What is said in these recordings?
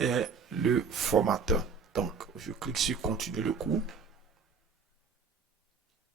est le formateur. Donc, je clique sur continuer le cours.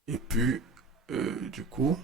Et puis, du coup,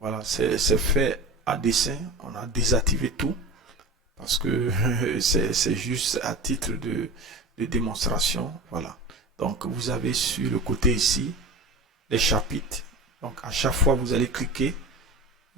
voilà, c'est fait à dessein. On a désactivé tout parce que c'est juste à titre de démonstration. Voilà. Donc, vous avez sur le côté ici les chapitres. Donc, à chaque fois, vous allez cliquer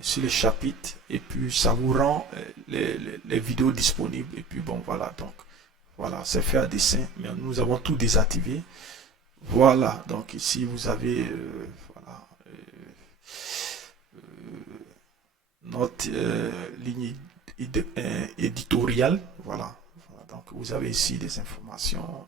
sur les chapitres et puis ça vous rend les vidéos disponibles. Et puis, bon, voilà. Donc, voilà, c'est fait à dessin, mais nous avons tout désactivé. Voilà, donc ici, vous avez voilà, notre ligne éditoriale. Voilà. Voilà. Donc, vous avez ici des informations,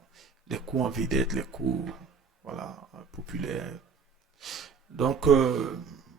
les cours en vedette, les cours voilà, populaires. Donc,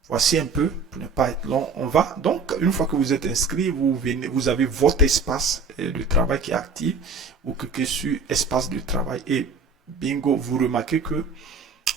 voici un peu, pour ne pas être long, on va. Donc, une fois que vous êtes inscrit, vous venez, vous avez votre espace de travail qui est actif. Vous cliquez sur espace de travail et bingo, vous remarquez que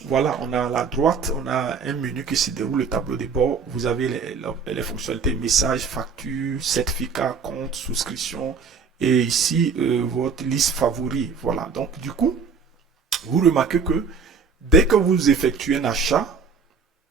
voilà, on a à la droite, on a un menu qui se déroule, le tableau de bord. Vous avez les fonctionnalités message, facture, certificat, compte, souscription. Et ici, votre liste favori. Voilà. Donc, du coup, vous remarquez que dès que vous effectuez un achat,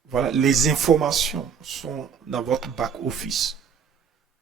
voilà, les informations sont dans votre back-office.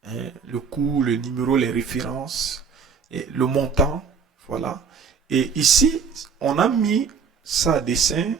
Hein, le coût, le numéro, les références, et le montant. Voilà. Et ici, on a mis ça à dessin,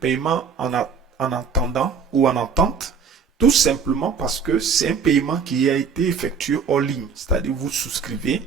paiement en attendant ou en attente, tout simplement parce que c'est un paiement qui a été effectué en ligne. C'est-à-dire vous souscrivez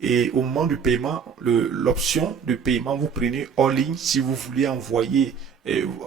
et au moment du paiement, l'option de paiement, vous prenez en ligne si vous voulez envoyer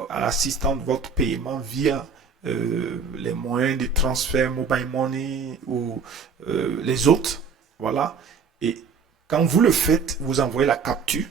à l'assistant votre paiement via les moyens de transfert, mobile money ou les autres. Voilà. Et quand vous le faites, vous envoyez la capture.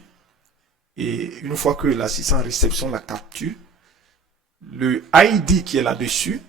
Et une fois que l'assistant réceptionne la capture, le ID qui est là-dessus,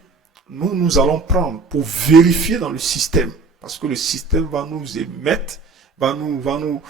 nous allons prendre pour vérifier dans le système. Parce que le système va nous émettre, va nous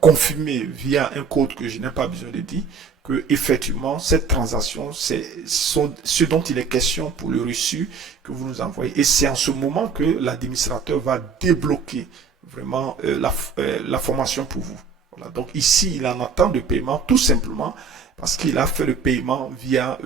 confirmer via un code que je n'ai pas besoin de dire que effectivement cette transaction c'est ce dont il est question pour le reçu que vous nous envoyez et c'est en ce moment que l'administrateur va débloquer vraiment la formation pour vous. Voilà. Donc ici il en attend de paiement tout simplement parce qu'il a fait le paiement via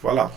voilà.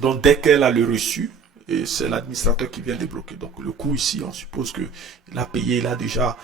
Donc dès qu'elle a le reçu, et c'est l'administrateur qui vient débloquer. Donc le coût ici, on suppose qu'il a payé, il a déjà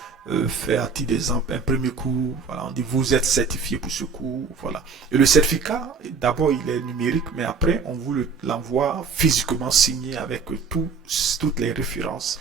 fait à titre d'exemple un premier coût. Voilà, on dit vous êtes certifié pour ce coût. Voilà. Et le certificat, d'abord il est numérique, mais après on vous l'envoie physiquement signé avec toutes les références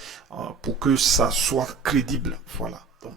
pour que ça soit crédible. Voilà. Donc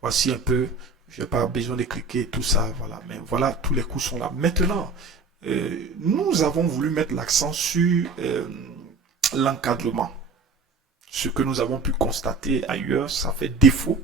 voici un peu. Je n'ai pas besoin de cliquer tout ça. Voilà. Mais voilà, tous les coûts sont là. Maintenant, nous avons voulu mettre l'accent sur l'encadrement. Ce que nous avons pu constater ailleurs, ça fait défaut.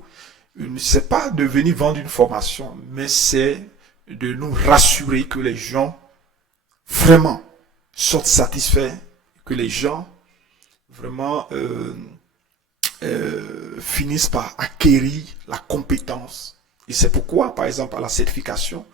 Ce n'est pas de venir vendre une formation, mais c'est de nous rassurer que les gens vraiment sortent satisfaits, que les gens vraiment finissent par acquérir la compétence. Et c'est pourquoi, par exemple, à la certification,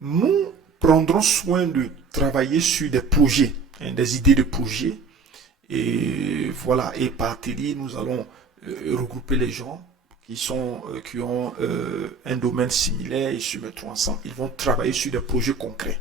nous prendrons soin de travailler sur des projets, hein, des idées de projets. Et voilà, et par atelier, nous allons regrouper les gens qui ont un domaine similaire, ils se mettront ensemble, ils vont travailler sur des projets concrets.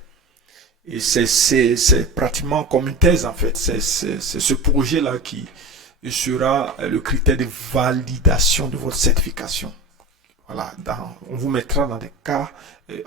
Et c'est pratiquement comme une thèse en fait. C'est ce projet-là qui sera le critère de validation de votre certification. Voilà, on vous mettra dans des cas,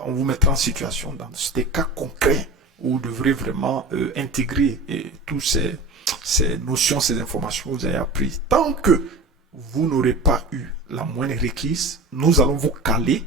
on vous mettra en situation dans des cas concrets où vous devrez vraiment intégrer tous ces notions, ces informations que vous avez apprises. Tant que vous n'aurez pas eu la moindre requise, nous allons vous caler.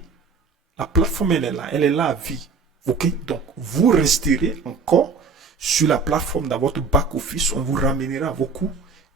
La plateforme, elle est là à vie. Ok, donc vous resterez encore sur la plateforme dans votre back-office, on vous ramènera vos coûts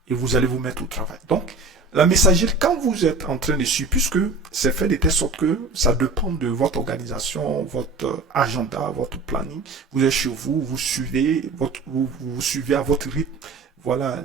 et vous allez vous mettre au travail. Donc, la messagerie, quand vous êtes en train de suivre, puisque c'est fait de telle sorte que ça dépend de votre organisation, votre agenda, votre planning, vous êtes chez vous, vous suivez, vous suivez à votre rythme, voilà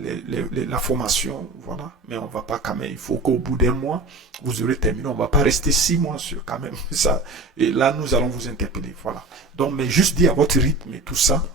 la formation, voilà. Mais on va pas quand même, il faut qu'au bout d'un mois, vous aurez terminé. On va pas rester 6 mois sur quand même ça. Et là, nous allons vous interpeller, voilà. Donc, mais juste dire à votre rythme et tout ça,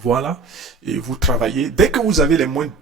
Voilà, et vous travaillez. Dès que vous avez les moindres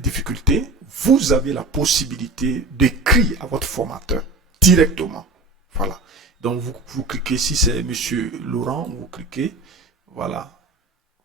difficultés, vous avez la possibilité d'écrire à votre formateur directement. Voilà. Donc vous cliquez, si c'est Monsieur Laurent, vous cliquez, voilà,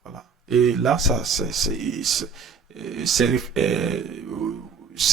voilà. Et là, ça, ses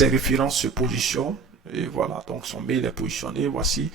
références se positionnent, et voilà. Donc son mail est positionné. Voici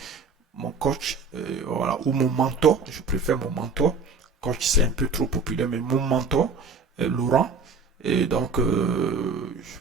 mon coach, voilà, ou mon mentor. Je préfère mon mentor. Coach, c'est un peu trop populaire, mais mon mentor, Laurent. Et donc,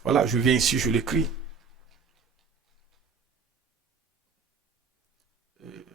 voilà, je viens ici, je l'écris.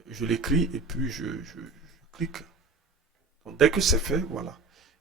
Je l'écris et puis je clique. Donc, dès que c'est fait, voilà.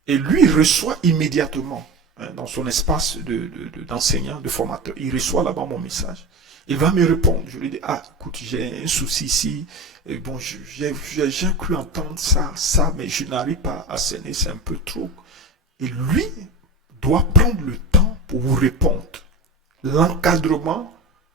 Et lui, il reçoit immédiatement, hein, dans son espace d'enseignant, de formateur, il reçoit là-bas mon message. Il va me répondre. Je lui dis, ah, écoute, j'ai un souci ici. Et bon, j'ai cru entendre ça, mais je n'arrive pas à cerner, c'est un peu trop. Et lui doit prendre le temps pour vous répondre. L'encadrement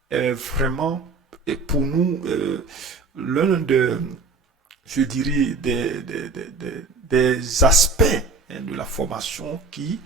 est vraiment, et pour nous, l'un de, je dirais, des aspects, hein, de la formation qui,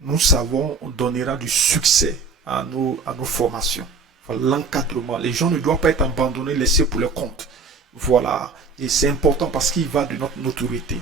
nous savons, donnera du succès à nos formations. Enfin, l'encadrement. Les gens ne doivent pas être abandonnés, laissés pour leur compte. Voilà. Et c'est important parce qu'il va de notre notoriété.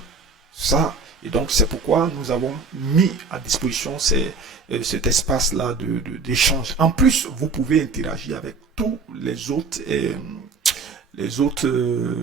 Ça, et donc c'est pourquoi nous avons mis à disposition cet espace-là d'échange. En plus, vous pouvez interagir avec tous les autres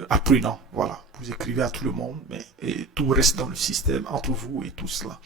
apprenants. Voilà, vous écrivez à tout le monde, mais et tout reste dans le système entre vous et tout cela.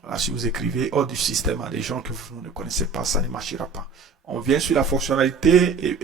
Voilà, si vous écrivez hors du système à des gens que vous ne connaissez pas, ça ne marchera pas. On vient sur la fonctionnalité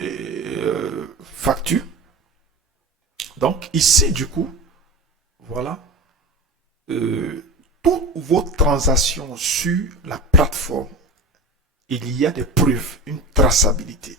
facture. Donc ici, du coup, voilà, toutes vos transactions sur la plateforme, il y a des preuves, une traçabilité.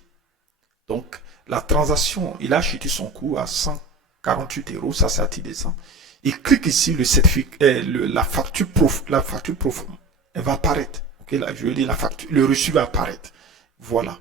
Donc, la transaction, il a acheté son coût à 148 euros, ça c'est à titre d'exemple. Il clique ici, le certificat, la facture prof, elle va apparaître. Okay, là, je veux dire, la facture, le reçu va apparaître. Voilà.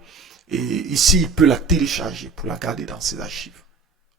Et ici, il peut la télécharger pour la garder dans ses archives.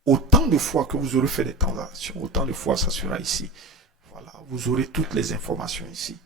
Autant de fois que vous aurez fait des transactions, autant de fois ça sera ici. Voilà, vous aurez toutes les informations ici.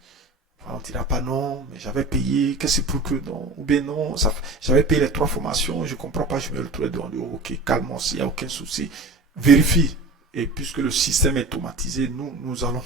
Voilà, on ne dira pas non, mais j'avais payé, qu'est-ce que c'est pour que non, ou bien non, j'avais payé les 3 formations, je ne comprends pas, je me retrouve dans le ok, calme, il n'y a aucun souci. Vérifie. Et puisque le système est automatisé, nous allons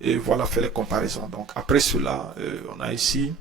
et voilà, faire les comparaisons. Donc après cela, on a ici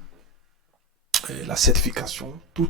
la certification. Tous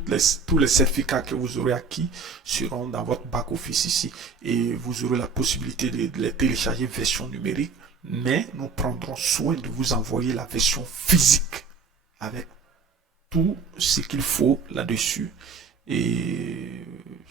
les certificats que vous aurez acquis seront dans votre back-office ici. Et vous aurez la possibilité de les télécharger version numérique. Mais nous prendrons soin de vous envoyer la version physique avec tout ce qu'il faut là-dessus. Et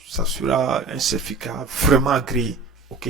ça sera un certificat vraiment agréé. OK?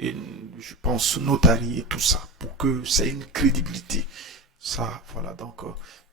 Et je pense notarié et tout ça pour que ça ait une crédibilité. Ça, voilà. Donc,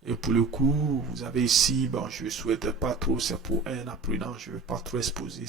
et pour le coup, vous avez ici, bon, je ne souhaite pas trop, c'est pour un apprenant, je ne veux pas trop exposer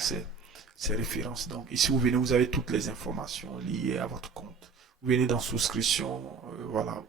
ces références. Donc, ici, vous venez, vous avez toutes les informations liées à votre compte. Vous venez dans souscription, voilà.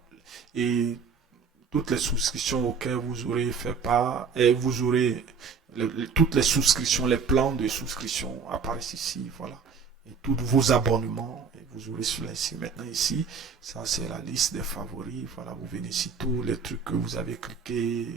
Et toutes les souscriptions auxquelles vous aurez fait part, et vous aurez toutes les souscriptions, les plans de souscription apparaissent ici, voilà. Et tous vos abonnements, et vous aurez cela ici. Maintenant ici, ça c'est la liste des favoris, voilà, vous venez ici, tous les trucs que vous avez cliqués,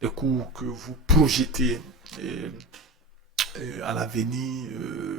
les cours que vous projetez à l'avenir,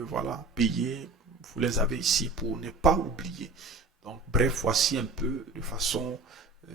voilà, payés, vous les avez ici pour ne pas oublier. Donc bref, voici un peu de façon euh,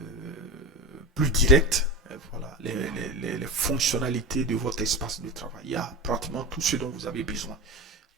plus directe, voilà, les fonctionnalités de votre espace de travail. Il y a pratiquement tout ce dont vous avez besoin.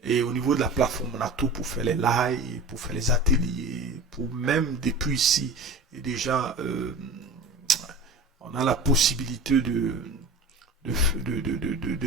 Et au niveau de la plateforme, on a tout pour faire les lives, pour faire les ateliers, pour même depuis ici. Et déjà, on a la possibilité de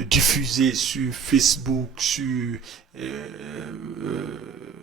diffuser sur Facebook, sur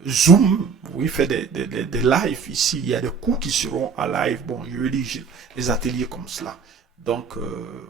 Zoom. Oui, fait des lives ici. Il y a des cours qui seront à live. Bon, je relis les ateliers comme cela. Donc,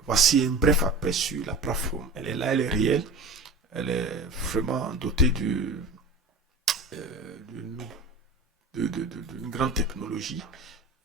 voici un bref aperçu. La plateforme, elle est là, elle est réelle. Elle est vraiment dotée d'une grande technologie.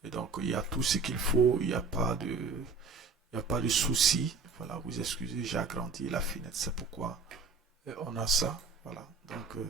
Et donc, il y a tout ce qu'il faut. Il n'y a pas de souci. Voilà, vous excusez, j'ai agrandi la fenêtre. C'est pourquoi on a ça. Voilà. Donc,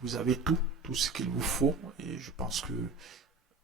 vous avez tout ce qu'il vous faut. Et je pense que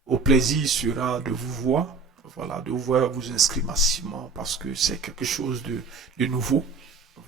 au plaisir sera de vous voir, voilà, de vous voir vous inscrire massivement parce que c'est quelque chose de nouveau.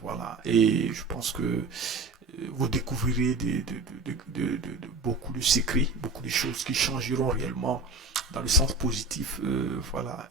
Voilà, et je pense que vous découvrirez beaucoup de secrets, beaucoup de choses qui changeront réellement dans le sens positif, voilà,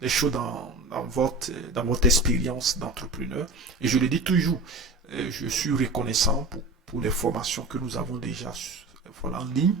les choses dans votre expérience d'entrepreneur. Et je le dis toujours, je suis reconnaissant pour les formations que nous avons déjà voilà, en ligne,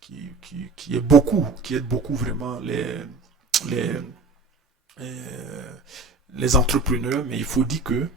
qui aide beaucoup vraiment les, euh, les entrepreneurs, mais il faut dire que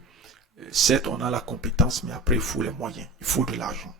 certes, on a la compétence, mais après, il faut les moyens, il faut de l'argent.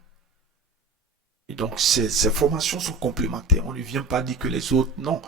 Et donc, ces formations sont complémentaires. On ne vient pas dire que les autres, non.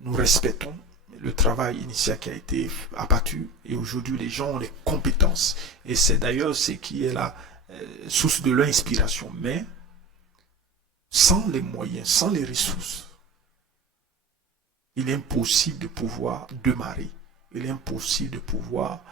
Nous respectons le travail initial qui a été abattu. Et aujourd'hui, les gens ont les compétences. Et c'est d'ailleurs ce qui est la source de leur inspiration. Mais sans les moyens, sans les ressources, il est impossible de pouvoir démarrer. Il est impossible de pouvoir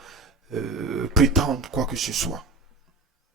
prétendre quoi que ce soit.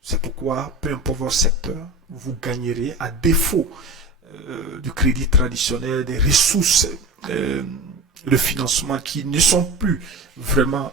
C'est pourquoi, peu importe votre secteur, vous gagnerez à défaut du crédit traditionnel, des ressources de financement qui ne sont plus vraiment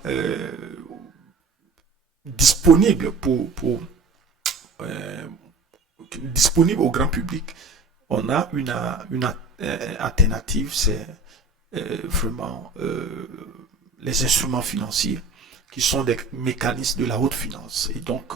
disponibles euh, disponibles au grand public. On a une alternative, c'est vraiment les instruments financiers qui sont des mécanismes de la haute finance. Et donc,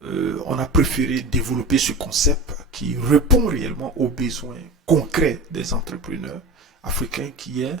on a préféré développer ce concept qui répond réellement aux besoins concrets des entrepreneurs africains, qui est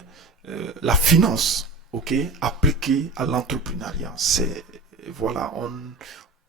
la finance, ok, appliquée à l'entrepreneuriat. C'est voilà,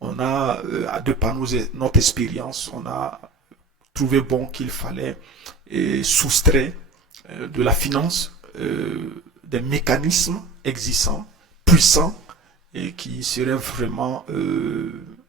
on a de par notre expérience, on a trouvé bon qu'il fallait soustraire de la finance des mécanismes existants, puissants et qui seraient vraiment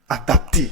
adaptés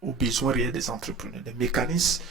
aux besoins réels des entrepreneurs, des mécanismes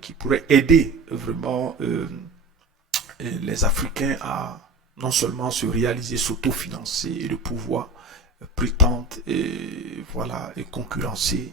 qui pourraient aider vraiment les Africains à non seulement se réaliser, s'autofinancer et de pouvoir prétendre et, voilà, et concurrencer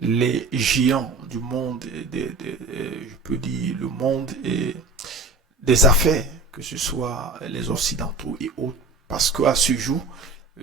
les géants du monde, je peux dire le monde et des affaires, que ce soit les Occidentaux et autres, parce qu'à ce jour,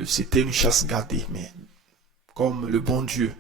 c'était une chasse gardée, mais comme le bon Dieu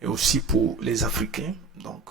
et aussi pour les Africains. Donc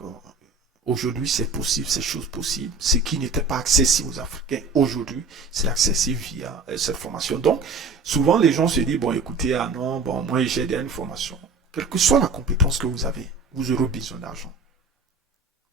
aujourd'hui, c'est possible, c'est chose possible. Ce qui n'était pas accessible aux Africains aujourd'hui, c'est accessible via cette formation. Donc souvent, les gens se disent, bon, écoutez, ah non, bon, moi j'ai déjà une formation. Quelle que soit la compétence que vous avez, vous aurez besoin d'argent.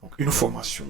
Donc une formation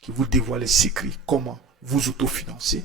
qui vous dévoile les secrets, comment vous autofinancer.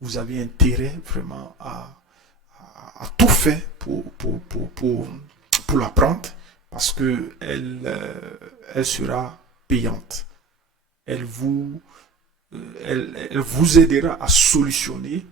Vous avez intérêt vraiment à tout faire pour l'apprendre parce que elle sera payante. Elle vous, elle vous aidera à solutionner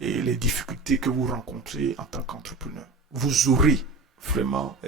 les difficultés que vous rencontrez en tant qu'entrepreneur. Vous aurez vraiment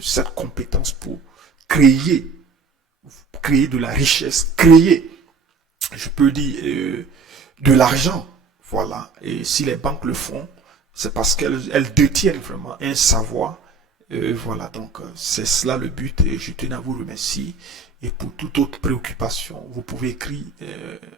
cette compétence pour créer, créer de la richesse, créer, je peux dire, de l'argent. Voilà. Et si les banques le font, c'est parce qu'elles détiennent vraiment un savoir. Voilà, donc c'est cela le but et je tenais à vous remercier. Et pour toute autre préoccupation, vous pouvez écrire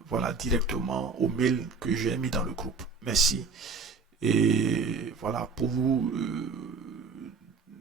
voilà, directement au mail que j'ai mis dans le groupe. Merci. Et voilà, pour vous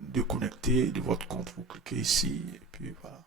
déconnecter de votre compte, vous cliquez ici et puis voilà.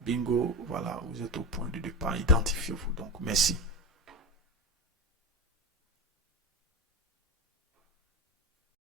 Bingo, voilà, vous êtes au point de départ, identifiez-vous. Donc, merci.